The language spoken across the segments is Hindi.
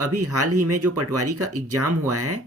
अभी हाल ही में जो पटवारी का एग्जाम हुआ है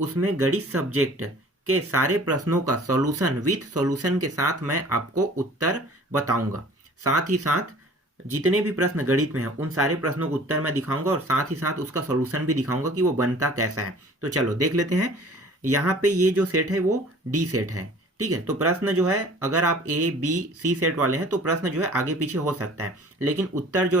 उसमें गणित सब्जेक्ट के सारे प्रश्नों का सॉल्यूशन विथ सॉल्यूशन के साथ मैं आपको उत्तर बताऊंगा। साथ ही साथ जितने भी प्रश्न गणित में हैं उन सारे प्रश्नों को उत्तर मैं दिखाऊंगा और साथ ही साथ उसका सॉल्यूशन भी दिखाऊंगा कि वो बनता कैसा है। तो चलो देख लेते हैं। यहाँ पे ये जो सेट है वो डी सेट है। ठीक है, तो प्रश्न जो है अगर आप ए बी सी सेट वाले हैं तो प्रश्न जो है आगे पीछे हो सकता है, लेकिन उत्तर जो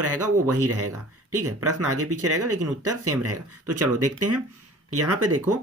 रहेगा वो वही रहेगा। ठीक है, प्रश्न आगे पीछे रहेगा लेकिन उत्तर सेम रहेगा। तो चलो देखते हैं। यहाँ पे देखो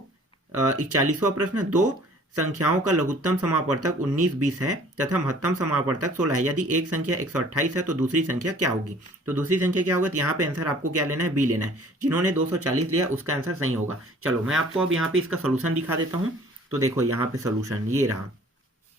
41वां प्रश्न, दो संख्याओं का लघुत्तम समापवर्तक 19-20 है तथा महत्तम समापवर्तक 16 है। यदि एक संख्या 128 है तो दूसरी संख्या क्या होगी? तो दूसरी संख्या क्या होगा? तो यहाँ पे आंसर आपको क्या लेना है? बी लेना है। जिन्होंने 240 लिया उसका आंसर सही होगा। चलो मैं आपको अब यहाँ पे इसका सोल्यूशन दिखा देता हूँ। तो देखो यहाँ पे सोल्यूशन ये रहा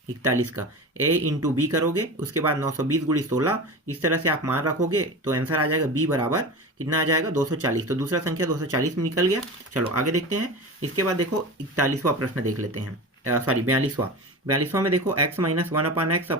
41 का, a इंटू बी करोगे, उसके बाद 920 गुणी 16, इस तरह से आप मान रखोगे तो आंसर आ जाएगा b बराबर कितना आ जाएगा? 240। तो दूसरा संख्या 240 में निकल गया। चलो आगे देखते हैं। इसके बाद देखो 41वां प्रश्न देख लेते हैं, सॉरी 42वां में देखो x माइनस 1/x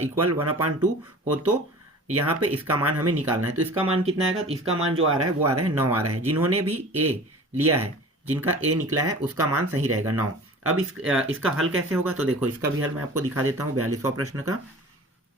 इक्वल 1/2 हो तो यहाँ पे इसका मान हमें निकालना है। तो इसका मान कितना आएगा? इसका मान जो आ रहा है वो आ रहा है 9 आ रहा है। जिन्होंने भी a लिया है, जिनका a निकला है उसका मान सही रहेगा 9। अब इसका हल कैसे होगा? तो देखो इसका भी हल मैं आपको दिखा देता हूँ 42वां प्रश्न का।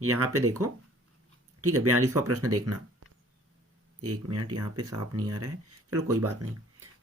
यहाँ पे देखो, ठीक है, 42वां प्रश्न देखना। एक मिनट, यहाँ पे साफ नहीं आ रहा है, चलो कोई बात नहीं,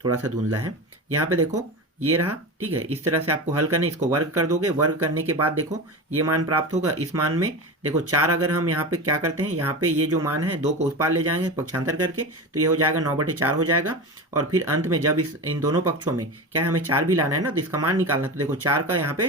थोड़ा सा धुंधला है। यहाँ पे देखो ये रहा। ठीक है, इस तरह से आपको हल करना है। इसको वर्ग कर दोगे, वर्ग करने के बाद देखो ये मान प्राप्त होगा। इस मान में देखो 4, अगर हम यहाँ पे क्या करते हैं, यहाँ पे ये जो मान है 2 को उस पार ले जाएंगे पक्षांतर करके, तो ये हो जाएगा 9/4 हो जाएगा। और फिर अंत में जब इन दोनों पक्षों में क्या है, हमें 4 भी लाना है ना, तो इसका मान निकालना है। तो देखो 4 का यहाँ पे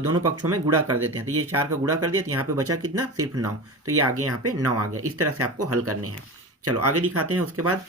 दोनों पक्षों में गुणा कर देते हैं, तो ये 4 का गुणा कर दिया तो यहाँ पे बचा कितना? सिर्फ 9। तो ये आगे यहाँ पे 9 आ गया। इस तरह से आपको हल करने हैं। चलो आगे दिखाते हैं। उसके बाद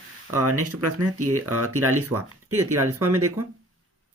नेक्स्ट प्रश्न है 43वां। ठीक है, 43वां में देखो,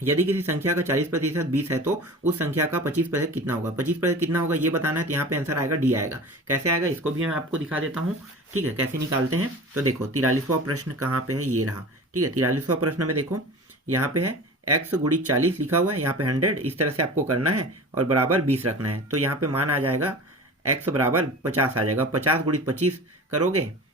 यदि किसी संख्या का 40% 20 है तो उस संख्या का 25% कितना होगा? 25% कितना होगा ये बताना है। तो यहाँ पे आंसर आएगा डी आएगा। कैसे आएगा इसको भी मैं आपको दिखा देता हूँ। ठीक है, कैसे निकालते हैं? तो देखो 43वां प्रश्न कहाँ पे है, ये रहा। ठीक है, 43वां प्रश्न में देखो यहाँ पे है x गुणी 40 लिखा हुआ है, यहाँ पे 100, इस तरह से आपको करना है और बराबर 20 रखना है। तो यहाँ पे मान आ जाएगा x बराबर 50 आ जाएगा। 50 गुणी 25 करोगे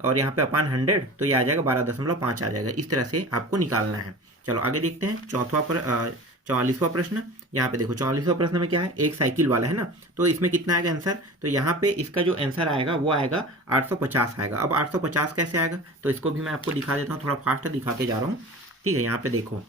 और यहाँ पे अपान 100, तो ये आ जाएगा 12.5 आ जाएगा। इस तरह से आपको निकालना है। चलो आगे देखते हैं 44वां प्रश्न। यहाँ पे देखो 44वां प्रश्न में क्या है, एक साइकिल वाला है ना, तो इसमें कितना आएगा आंसर? तो यहाँ पे इसका जो आंसर आएगा वो आएगा 850 आएगा। अब 850 कैसे आएगा? तो इसको भी मैं आपको दिखा देता हूँ, थोड़ा फास्ट दिखाते जा रहा हूँ। ठीक है, यहाँ पे देखो,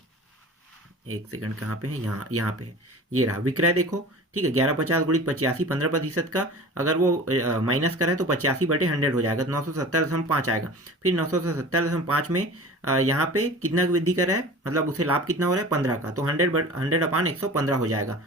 एक सेकंड, कहाँ पे है? यहाँ पे है, ये रहा विक्रय। देखो ठीक है, 1150 गुणित 85, 15% का अगर वो माइनस करें तो 85/100 हो जाएगा, तो 970.5 आएगा। फिर 970.5 में यहाँ पे कितना वृद्धि कर रहा है, मतलब उसे लाभ कितना हो रहा है? 15 का, तो 100/115 हो जाएगा।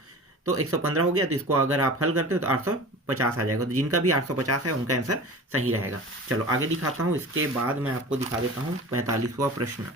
तो 115 हो गया। तो इसको अगर आप हल करते हो तो 850 आ जाएगा। तो जिनका भी 850 है उनका आंसर सही रहेगा। चलो आगे दिखाता हूँ। इसके बाद मैं आपको दिखा देता हूँ 45वां प्रश्न।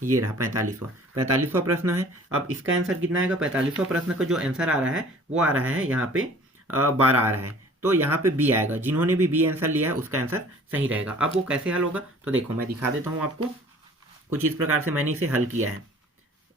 ये रहा 45वां प्रश्न है। अब इसका आंसर कितना आएगा? 45वां प्रश्न का जो आंसर आ रहा है वो आ रहा है यहाँ पे 12 आ रहा है। तो यहाँ पे बी आएगा। जिन्होंने भी बी आंसर लिया है उसका आंसर सही रहेगा। अब वो कैसे हल होगा? तो देखो मैं दिखा देता हूँ आपको। कुछ इस प्रकार से मैंने इसे हल किया है।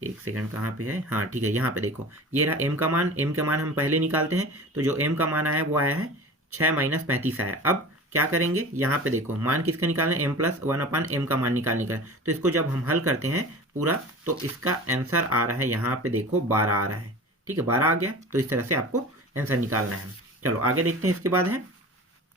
एक सेकंड, कहाँ पे है? हाँ ठीक है, यहाँ पे देखो ये रहा एम का मान। एम का मान हम पहले निकालते हैं। तो जो एम का मान आया वो आया है 6 - 35 आया। अब क्या करेंगे, यहाँ पे देखो मान किसका निकालना है? m+1/m का मान निकालने का है। तो इसको जब हम हल करते हैं पूरा तो इसका आंसर आ रहा है यहाँ पे देखो 12 आ रहा है। ठीक है, 12 आ गया। तो इस तरह से आपको आंसर निकालना है। चलो आगे देखते हैं। इसके बाद है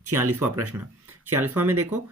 46वां प्रश्न। 46वां में देखो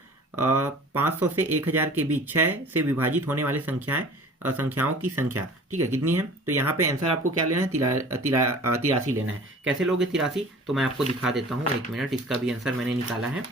500 से 1000 के बीच 6 से विभाजित होने वाली संख्याओं की संख्या, ठीक है, कितनी है? तो यहाँ पे आंसर आपको क्या लेना है? 83 लेना है। कैसे लोगे 83? तो मैं आपको दिखा देता हूँ, एक मिनट। इसका भी आंसर मैंने निकाला है।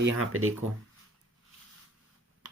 यहाँ पे देखो,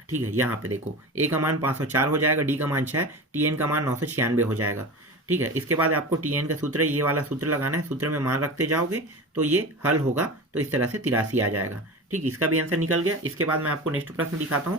ठीक है, यहाँ पे देखो ए का मान 504 हो जाएगा, डी का मान 6, टी का मान 996 हो जाएगा। ठीक है, इसके बाद आपको टी का सूत्र, ये वाला सूत्र लगाना है। सूत्र में मान रखते जाओगे तो ये हल होगा। तो इस तरह से 83 आ जाएगा। ठीक, इसका भी आंसर निकल गया। इसके बाद मैं आपको नेक्स्ट प्रश्न दिखाता हूँ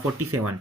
47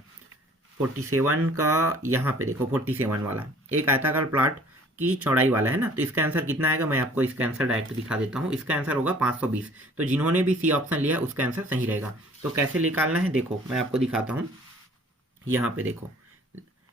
का। यहाँ पे देखो 47 वाला एक आयताकार प्लॉट की चौड़ाई वाला है ना, तो इसका आंसर कितना आएगा? मैं आपको इसका आंसर डायरेक्ट दिखा देता हूँ। इसका आंसर होगा 520। तो जिन्होंने भी सी ऑप्शन लिया उसका आंसर सही रहेगा। तो कैसे निकालना है देखो मैं आपको दिखाता हूँ। यहाँ पे देखो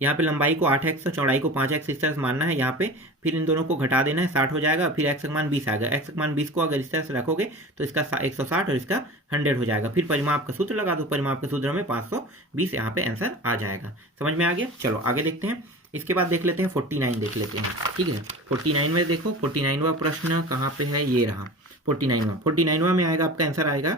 यहाँ पे लंबाई को 8x चौड़ाई को 5x इस तरह से मानना है यहाँ पे, फिर इन दोनों को घटा देना है, 60 हो जाएगा, फिर x का मान 20 आएगा। x का मान 20 को अगर इस तरह से रखोगे तो इसका 160 और इसका 100 हो जाएगा। फिर परिमाप का सूत्र लगा दो, परिमाप के सूत्र में 520 यहाँ पे आंसर आ जाएगा। समझ में आ गया? चलो आगे देखते हैं। इसके बाद देख लेते हैं 49 देख लेते हैं। ठीक है, 49 में देखो 49वां प्रश्न कहाँ पे है, ये रहा 49वां में आएगा आपका आंसर आएगा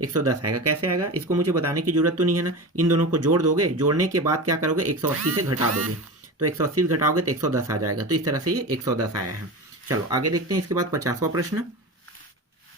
110 आएगा। कैसे आएगा इसको मुझे बताने की जरूरत तो नहीं है ना, इन दोनों को जोड़ दोगे, जोड़ने के बाद क्या करोगे 180 से घटा दोगे, तो 180 से घटाओगे तो 110 आ जाएगा। तो इस तरह से ये 110 आया है। चलो आगे देखते हैं। इसके बाद 50वां प्रश्न,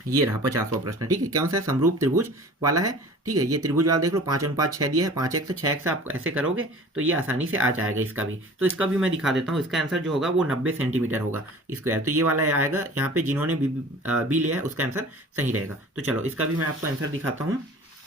ये रहा 50वां प्रश्न। ठीक है, कौन सा है, समरूप त्रिभुज वाला है। ठीक है, ये त्रिभुज वाला देख लो, 5/6 दिया है, 5x 6x आप ऐसे करोगे तो ये आसानी से आ जाएगा। इसका भी तो इसका भी मैं दिखा देता हूँ। इसका आंसर जो होगा वो 90 सेंटीमीटर होगा स्क्वायर। तो ये वाला आएगा, यहाँ पे जिन्होंने बी लिया है उसका आंसर सही रहेगा। तो चलो इसका भी मैं आपको आंसर दिखाता हूँ,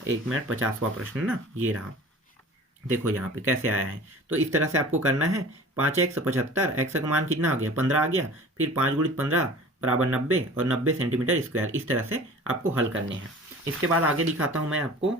1 मिनट। 50वां प्रश्न ना, ये रहा, देखो यहाँ पे कैसे आया है। तो इस तरह से आपको करना है, 5x 75, x का मान कितना आ गया 15 आ गया, फिर 5 × 15 बराबर 90 और 90 सेंटीमीटर स्क्वायर। इस तरह से आपको हल करने हैं। इसके बाद आगे दिखाता हूँ मैं आपको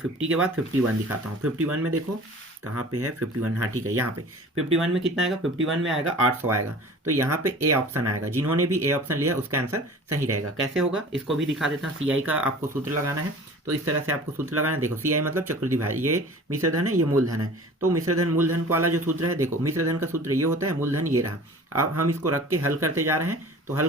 50 के बाद 51 दिखाता हूँ। 51 में देखो कहाँ पे है 51, हाँ ठीक है यहाँ पे। 51 में कितना आएगा, 51 में आएगा 800 आएगा। तो यहाँ पे ए ऑप्शन आएगा, जिन्होंने भी ए ऑप्शन लिया उसका आंसर सही रहेगा। कैसे होगा इसको भी दिखा देता हूँ। CI का आपको सूत्र लगाना है, तो इस तरह से आपको सूत्र लगाना है। देखो CI मतलब चक्रवृद्धि ब्याज, ये मिश्रधन है, ये मूलधन है। तो मिश्रधन मूलधन वाला जो सूत्र है, देखो मिश्रधन का सूत्र ये होता है, मूलधन ये रहा। अब हम इसको रख के हल करते जा रहे हैं, तो हल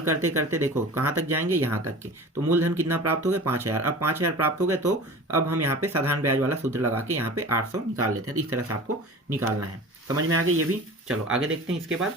करते करते देखो कहाँ तक जाएंगे, यहाँ तक के। तो मूलधन कितना प्राप्त हो गया 5000। अब 5000 प्राप्त हो गए तो अब हम यहाँ पे साधारण ब्याज वाला सूत्र लगा के यहाँ पे 800 निकाल लेते हैं। तो इस तरह से आपको निकालना है। समझ में आ गया ये भी? चलो आगे देखते हैं। इसके बाद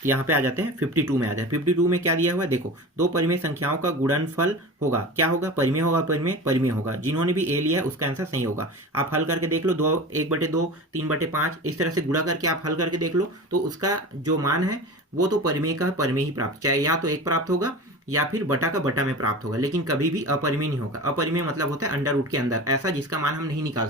यहाँ पे आ जाते हैं 52 में आ जाए। 52 में क्या दिया हुआ है, देखो दो परिमेय संख्याओं का गुणनफल होगा। क्या होगा, परिमेय होगा, परिमेय होगा। जिन्होंने भी ए लिया है उसका आंसर सही होगा। आप हल करके देख लो, 1/2 3/5 इस तरह से गुणा करके आप हल करके देख लो, तो उसका जो मान है वो तो परिमेय का परिमेय ही प्राप्त, चाहे या तो 1 प्राप्त होगा या फिर बटा का बटा में प्राप्त होगा, लेकिन कभी भी अपरिमेय नहीं होगा। अपरिमेय मतलब होता है अंडर रूट के अंदर, ऐसा जिसका मान हम नहीं निकाल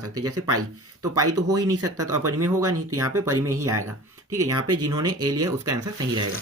सकते, जैसे पाई। तो पाई तो हो ही नहीं सकता, तो अपरिमेय होगा नहीं, तो यहाँ पे परिमेय ही आएगा। ठीक है, यहाँ पे जिन्होंने ए लिया उसका आंसर सही रहेगा।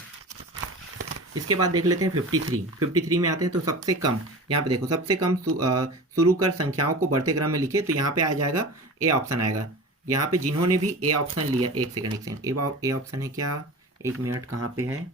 इसके बाद देख लेते हैं 53 में आते हैं। तो सबसे कम, यहाँ पे देखो सबसे कम शुरू कर संख्याओं को बढ़ते क्रम में लिखे, तो यहाँ पे आ जाएगा ए ऑप्शन आएगा। यहाँ पे जिन्होंने भी ए ऑप्शन लिया, एक सेकंड ए ऑप्शन है क्या, 1 मिनट, कहाँ पे है,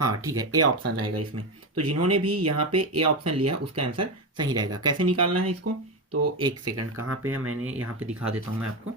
हाँ ठीक है, ए ऑप्शन रहेगा इसमें। तो जिन्होंने भी यहाँ पे ए ऑप्शन लिया उसका आंसर सही रहेगा। कैसे निकालना है इसको, तो 1 सेकंड, कहाँ पे है, मैंने यहाँ पे दिखा देता हूँ मैं आपको,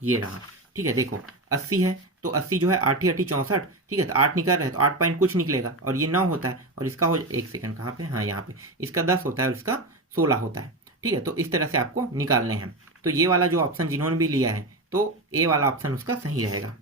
ये रहा। ठीक है, देखो 80 है, तो 80 जो है 8 × 8 = 64। ठीक है, तो 8 निकल रहा है तो 8 पॉइंट कुछ निकलेगा, और ये 9 होता है, और इसका हो 1 सेकंड, कहाँ पे, हाँ यहाँ पे, इसका 10 होता है और इसका 16 होता है। ठीक है, तो इस तरह से आपको निकालने हैं। तो ये वाला जो ऑप्शन जिन्होंने भी लिया है, तो ए वाला ऑप्शन उसका सही रहेगा।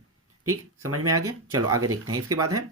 ठीक, समझ में आ गया? चलो आगे देखते हैं। इसके बाद है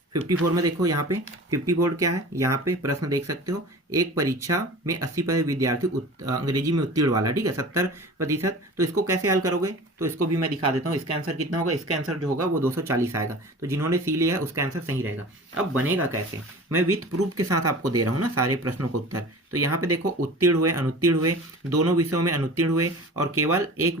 54 में देखो, यहाँ पे 54 क्या है, यहाँ पे प्रश्न देख सकते हो, एक परीक्षा में 80% विद्यार्थी अंग्रेजी में उत्तीर्ण वाला। ठीक है, 70%। तो इसको कैसे हल करोगे, तो इसको भी मैं दिखा देता हूँ। इसका आंसर कितना होगा, इसका आंसर जो होगा वो 240 आएगा। तो जिन्होंने सी लिया है उसका आंसर सही रहेगा। अब बनेगा कैसे, मैं विथ प्रूफ के साथ आपको दे रहा हूँ ना सारे प्रश्नों को उत्तर। तो यहाँ पे देखो उत्तीर्ण हुए, अनुत्तीर्ण हुए, दोनों विषयों में अनुत्तीर्ण हुए, और केवल एक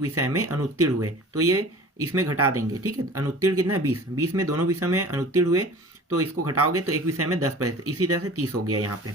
विषय में अनुत्तीर्ण हुए, तो ये इसमें घटा देंगे। ठीक है, अनुत्तीर्ण कितना है 20 में दोनों विषयों में अनुत्तीर्ण हुए, तो इसको घटाओगे तो एक विषय में 10%, इसी तरह से 30 हो गया यहाँ पे।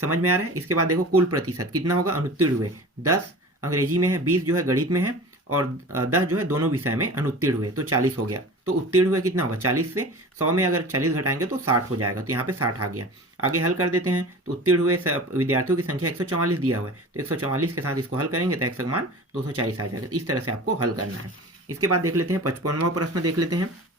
समझ में आ रहा है? इसके बाद देखो कुल प्रतिशत कितना होगा, अनुत्तीर्ण हुए 10 अंग्रेजी में है, 20 जो है गणित में है, और 10 जो है दोनों विषय में अनुत्तीर्ण हुए, तो 40 हो गया। तो उत्तीर्ण हुए कितना होगा, 40 से 100 में अगर 40 घटाएंगे तो 60 हो जाएगा। तो यहाँ पे 60 आ गया। आगे हल कर देते हैं। तो उत्तीर्ण हुए विद्यार्थियों की संख्या 144 दिया हुआ है, तो 144 के साथ इसको हल करेंगे तो x का मान 240 आ जाएगा। इस तरह से आपको हल करना है। इसके बाद देख लेते हैं 55वां प्रश्न देख लेते हैं।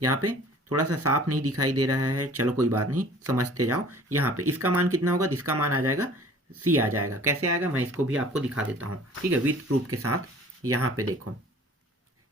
यहाँ पे थोड़ा सा साफ नहीं दिखाई दे रहा है, चलो कोई बात नहीं, समझते जाओ। यहाँ पे इसका मान कितना होगा, इसका मान आ जाएगा सी आ जाएगा। कैसे आएगा, मैं इसको भी आपको दिखा देता हूँ। ठीक है, विथ प्रूफ के साथ। यहाँ पे देखो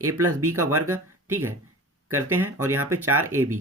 a+b का वर्ग, ठीक है, करते हैं, और यहाँ पे 4ab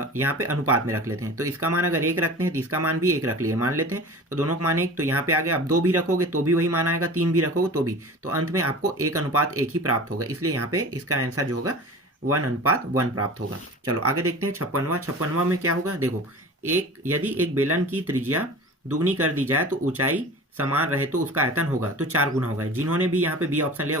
यहाँ पे अनुपात में रख लेते हैं। तो इसका मान अगर 1 रखते हैं तो इसका मान भी 1 रख लिए, मान लेते हैं। तो दोनों का मान 1, तो यहाँ पे आ गया। अब 2 भी रखोगे तो भी वही मान आएगा, 3 भी रखोगे तो भी, तो अंत में आपको 1:1 ही प्राप्त होगा। इसलिए यहाँ पे इसका आंसर जो होगा 1:1 प्राप्त होगा। चलो आगे देखते हैं 56वां में क्या होगा। देखो यदि एक बेलन की त्रिज्या दुगनी कर दी जाए तो ऊंचाई समान रहे तो उसका आयतन होगा, तो 4 गुना होगा। जिन्होंने भी यहाँ पे बी ऑप्शन लिया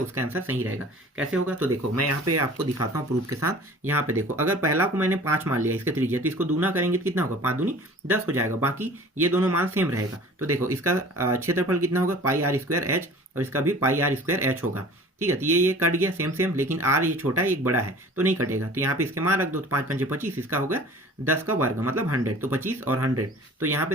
उसका आंसर सही रहेगा। कैसे होगा तो देखो मैं यहाँ पे आपको दिखाता हूँ प्रूफ के साथ। यहाँ पे देखो अगर पहला को मैंने 5 मान लिया इसके त्रिज्या, तो इसको दूना करेंगे तो कितना होगा, 5 दूनी 10 हो जाएगा। बाकी ये दोनों मान सेम रहेगा। तो देखो इसका क्षेत्रफल कितना होगा, पाई आर स्क्वायर एच, और इसका भी पाई आर स्क्वायर एच होगा। ठीक है, तो ये कट गया सेम सेम, लेकिन आर ये छोटा है एक बड़ा है तो नहीं कटेगा। तो यहाँ पे इसके मान रख दो, तो 5 पंजे 25, इसका होगा 10 का वर्ग मतलब 100, तो 25 और 100। तो यहाँ पे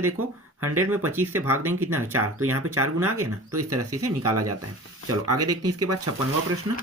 देखो 100 में 25 से भाग देंगे कितना है, 4, तो यहाँ पे 4 गुना आ गया ना। तो इस तरह से इसे निकाला जाता है। चलो आगे देखते हैं। इसके बाद 56वां प्रश्न।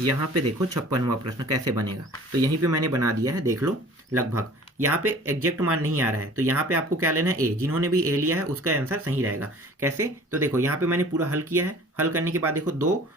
यहाँ पे देखो 56वां प्रश्न कैसे बनेगा, तो यहीं पे मैंने बना दिया है, देख लो लगभग। यहाँ पे एग्जैक्ट मान नहीं आ रहा है, तो यहाँ पे आपको क्या लेना है, ए। जिन्होंने भी ए लिया है उसका आंसर सही रहेगा। कैसे तो देखो यहाँ पे मैंने पूरा हल किया है। हल करने के बाद देखो दो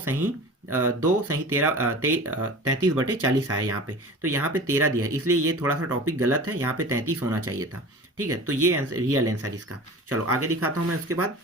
सही 33/40 आया यहाँ पे, तो यहाँ पे 13 दिया है, इसलिए ये थोड़ा सा टॉपिक गलत है। यहाँ पे 33 होना चाहिए था। ठीक है, तो ये रियल आंसर इसका। चलो आगे दिखाता हूँ मैं। उसके बाद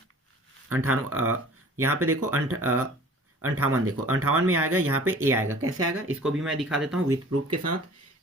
58, यहाँ पे देखो 58, देखो 58 में आएगा, यहाँ पे ए आएगा। कैसे आएगा इसको भी मैं दिखा देता हूँ विथ प्रूफ के साथ।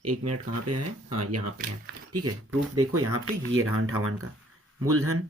1 मिनट, कहाँ पे है, हाँ यहाँ पे है। ठीक है, प्रूफ देखो यहाँ पे ये रहा 58 का मूलधन,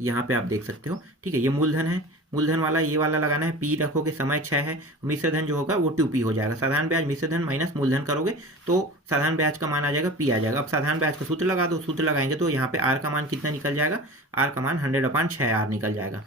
यहाँ पे आप देख सकते हो। ठीक है, ये मूलधन है, मूलधन वाला ये वाला लगाना है। पी रखोगे, समय 6 है। मिश्र धन जो होगा वो 2p हो जाएगा। साधारण ब्याज मिश्र धन माइनस मूलधन करोगे तो साधारण ब्याज का मान आ जाएगा p आ जाएगा। अब साधारण ब्याज का सूत्र लगा दो, सूत्र लगाएंगे तो यहाँ पे r का मान कितना निकल जाएगा, r का मान 100/6r निकल जाएगा।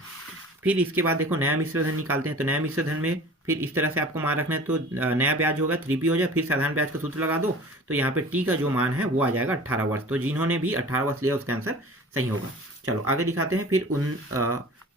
फिर इसके बाद देखो नया मिश्र धन निकालते हैं। तो नया मिश्र धन में फिर इस तरह से आपको मान रखना है, तो नया ब्याज होगा 3p हो जाए। फिर साधारण ब्याज का सूत्र लगा दो, तो यहाँ पे t का जो मान है वो आ जाएगा 18 वर्ष। तो जिन्होंने भी 18 वर्ष लिया उसका आंसर सही होगा। चलो आगे दिखाते हैं। फिर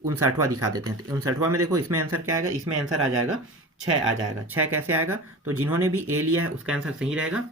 59वां दिखा देते हैं। 59वां में देखो इसमें आंसर क्या आएगा, इसमें आंसर आ जाएगा 6 आ जाएगा। 6 कैसे आएगा, तो जिन्होंने भी ए लिया है उसका आंसर सही रहेगा।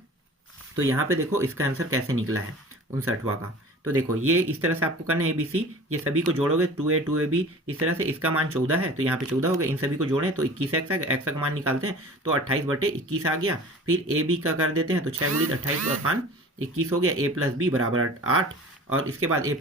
तो यहाँ पे देखो इसका आंसर कैसे निकला है 59वां का। तो देखो ये इस तरह से आपको करना है, ABC, ये सभी को जोड़ोगे 2a 2ab, इस तरह से। इसका मान 14 है तो यहाँ पे 14 हो गया। इन सभी को जोड़ें तो 21x आएगा। x का मान निकालते हैं तो 28/21 आ गया। फिर AB का कर देते हैं, तो 6 × 28/21 हो गया। a + b = 8, और इसके बाद a +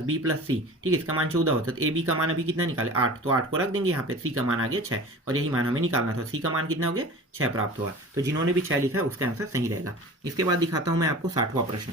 b + c। ठीक है, इसका मान 14 होता है, तो AB का मान अभी कितना निकाले 8, तो 8 को रख देंगे यहाँ पे। C का मान आ गया 6, और यही मान हमें निकालना था। C का मान कितना हो गया, 6 प्राप्त हुआ। तो जिन्होंने भी 6 लिखा है उसका आंसर सही रहेगा। इसके बाद दिखाता हूँ मैं आपको 60वां प्रश्न।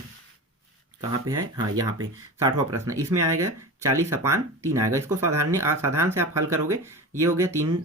कहाँ पे है, हाँ यहाँ पे 60वां प्रश्न। इसमें आएगा 40/3 आएगा। इसको साधारण से आप हल करोगे, ये हो गया 3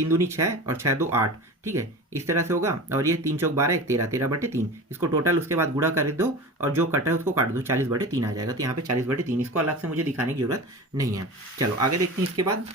दूनी 6 और 6 2 8। ठीक है, इस तरह से होगा। और ये 3 चौक 12 13 13/3, इसको टोटल उसके बाद गुणा कर दो और जो कटा है उसको काट दो, 40/3 आ जाएगा। तो यहाँ पे 40/3, इसको अलग से मुझे दिखाने की जरूरत नहीं है। चलो आगे देखते हैं। इसके बाद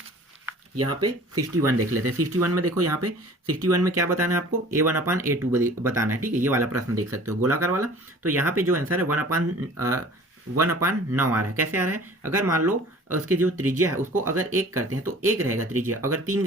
यहाँ पे 61 देख लेते हैं। 61 में देखो, यहाँ पे 61 में क्या बताना है आपको, A1/A2 बताना है। ठीक है, ये वाला प्रश्न देख सकते हो, गोलाकार वाला। तो यहाँ पे जो आंसर है 1/9 आ रहा है। कैसे आ रहा है, अगर मान लो उसके जो त्रिज्या है उसको अगर 1 करते हैं तो 1 रहेगा त्रिज्या, अगर 3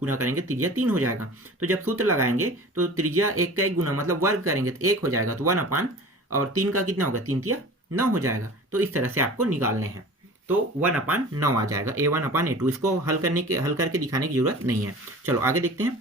गुना करेंगे त्रिज्या 3 हो जाएगा। तो जब सूत्र लगाएंगे तो त्रिज्या 1 का 1 गुना मतलब वर्ग करेंगे तो 1 हो जाएगा, तो 1/, और 3 का कितना होगा, 3 × 9 हो जाएगा। तो इस तरह से आपको निकालने हैं, तो 1/9 आ जाएगा। A1/A2, इसको हल करके दिखाने की जरूरत नहीं है। चलो आगे देखते हैं।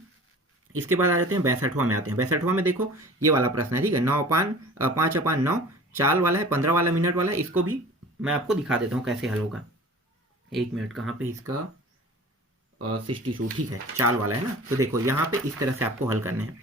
इसके बाद आ जाते हैं 62वां में आते हैं। 62वां में देखो ये वाला प्रश्न है। ठीक है, 5/9 चाल वाला है, 15 वाला, मिनट वाला है। इसको भी मैं आपको दिखा देता हूँ कैसे हल होगा। 1 मिनट, कहाँ पे इसका 62। ठीक है, चाल वाला है ना। तो देखो यहाँ पे इस तरह से आपको हल करने हैं।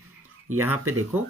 यहाँ पे देखो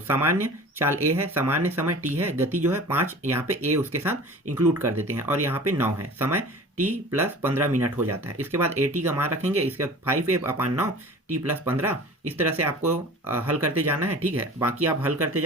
सामान्य चाल A है, सामान्य समय T है, गति जो है 5, यहाँ पे A उसके साथ इंक्लूड कर देते हैं, और यहाँ पे 9 है, समय T + 15 मिनट हो जाता है। इसके बाद AT का मान रखेंगे, इसके बाद 5/9 T + 15। इस तरह से आपको हल करते जाना है। ठीक है, बाकी आप हल करते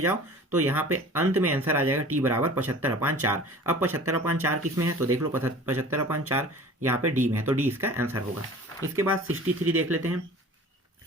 जाओ तो यहाँ पे अंत में आंसर आ जाएगा T = 75/4। अब 75/4 किस में है, तो देख लो 75/4 यहाँ पे D में है, तो D इसका आंसर होगा। इसके बाद 63 देख लेते हैं।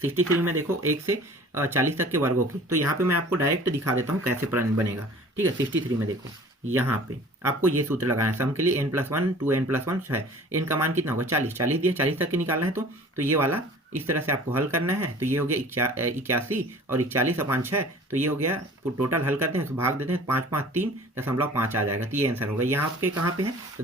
63 में देखो 1 से 40 तक के वर्गों की, तो यहाँ पे मैं आपको डायरेक्ट दिखा देता हूँ कैसे प्रश्न बनेगा। ठीक है, 63 में देखो यहाँ पे आपको ये सूत्र लगाना है। सम के लिए n+1 2n+1 है। n का मान कितना होगा, 40 दिया, 40 तक के निकालना है। तो ये वाला इस तरह से आपको हल करना है। तो ये हो गया 81 और 41/6, तो ये हो गया। टोटल हल करते हैं, इसको भाग देते हैं, 5×5 आ जाएगा। तो ये आंसर होगा। यहाँ आपके कहाँ पे है, तो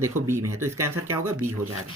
देखो B में है, तो इसका आंसर क्या होगा, B हो जाएगा।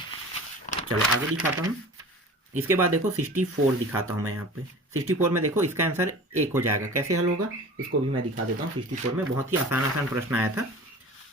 चलो आगे दिखाता हूँ। इसके बाद देखो 64 दिखाता हूँ मैं यहाँ पे। 64 में देखो इसका आंसर 1 हो जाएगा। कैसे हल होगा, इसको भी मैं दिखा देता हूँ। 64 में बहुत ही आसान प्रश्न आया था।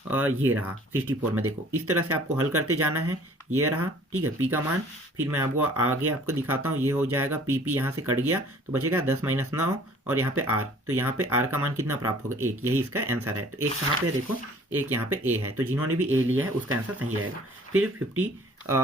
ये रहा 64 में। देखो इस तरह से आपको हल करते जाना है। ये रहा, ठीक है, पी का मान। फिर मैं आपको आगे आपको दिखाता हूँ। ये हो जाएगा पी यहाँ से कट गया तो बचेगा 10 - 9 और यहाँ पे आर। तो यहाँ पे आर का मान कितना प्राप्त होगा? 1। यही इसका आंसर है। तो एक कहाँ पे है? देखो एक यहाँ पे ए है, तो जिन्होंने भी ए लिया है उसका आंसर सही रहेगा। फिर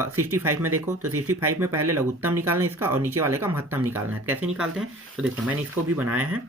65 में देखो, तो 65 में पहले लघुत्तम निकालना है इसका और नीचे वाले का महत्तम निकालना है। कैसे निकालते हैं? तो देखो मैंने इसको भी बनाया है,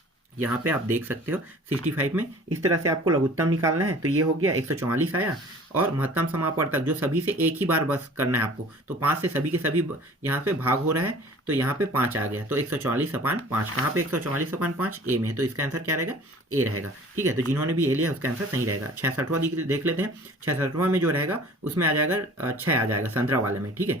यहाँ पे आप देख सकते हो। 65 में इस तरह से आपको लघुत्तम निकालना है। तो ये हो गया 144 आया, और महत्तम समापवर्तक जो सभी से एक ही बार बस करना है आपको। तो 5 से सभी के सभी यहाँ पे भाग हो रहा है, तो यहाँ पे 5 आ गया। तो 144/5 कहाँ पे? 144/5 ए में है। तो इसका आंसर क्या रहेगा? ए रहेगा। ठीक है, तो जिन्होंने भी ए लिया उसका आंसर सही रहेगा। 66वां देख लेते हैं। 66वां में जो रहेगा उसमें आ जाएगा 6 आ जाएगा संतरा वाले में। ठीक है,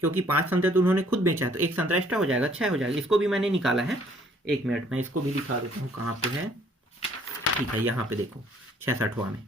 क्योंकि 5 संतरे तो उन्होंने खुद बेचा है, तो एक संतरा एक्स्ट्रा हो जाएगा, 6 हो जाएगा। इसको भी मैंने निकाला है। 1 मिनट में इसको भी दिखा देता हूँ कहाँ पे है। ठीक है, यहाँ पे देखो 66वां में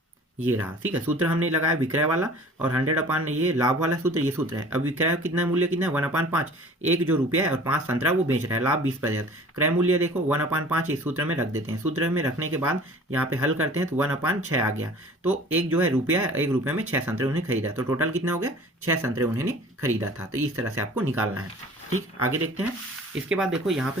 ये रहा। ठीक है, सूत्र हमने लगाया विक्रय वाला, और 100 ये लाभ वाला सूत्र, ये सूत्र है। अब विक्रय कितना मूल्य कितना है? 1/5। एक जो रुपया है और 5 संतरा वो बेच रहा है, लाभ 20%। क्रय मूल्य देखो 1/5 इस सूत्र में रख देते हैं। सूत्र में रखने के बाद यहाँ पे हल करते हैं तो 1/6 आ गया। तो एक जो है रुपया है, 1 रुपये में 6 संतरे उन्हें खरीदा, तो टोटल कितना हो गया? 6 संतरे उन्होंने खरीदा था। तो इस तरह से आपको निकालना है। ठीक, आगे देखते हैं। इसके बाद देखो यहाँ पे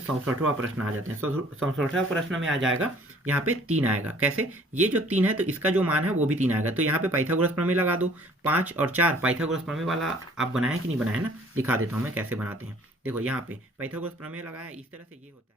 64वां प्रश्न आ जाते हैं। 64वां प्रश्न में आ जाएगा यहाँ पे 3 आएगा। कैसे? ये जो 3 है तो इसका जो मान है वो भी 3 आएगा। तो यहाँ पे पाइथागोरस प्रमेय लगा दो। 5 और 4 पाइथागोरस प्रमेय वाला आप बनाया कि नहीं बनाया ना? दिखा देता हूँ मैं कैसे बनाते हैं। देखो यहाँ पे पाइथागोरस प्रमेय लगाया, इस तरह से ये होता है।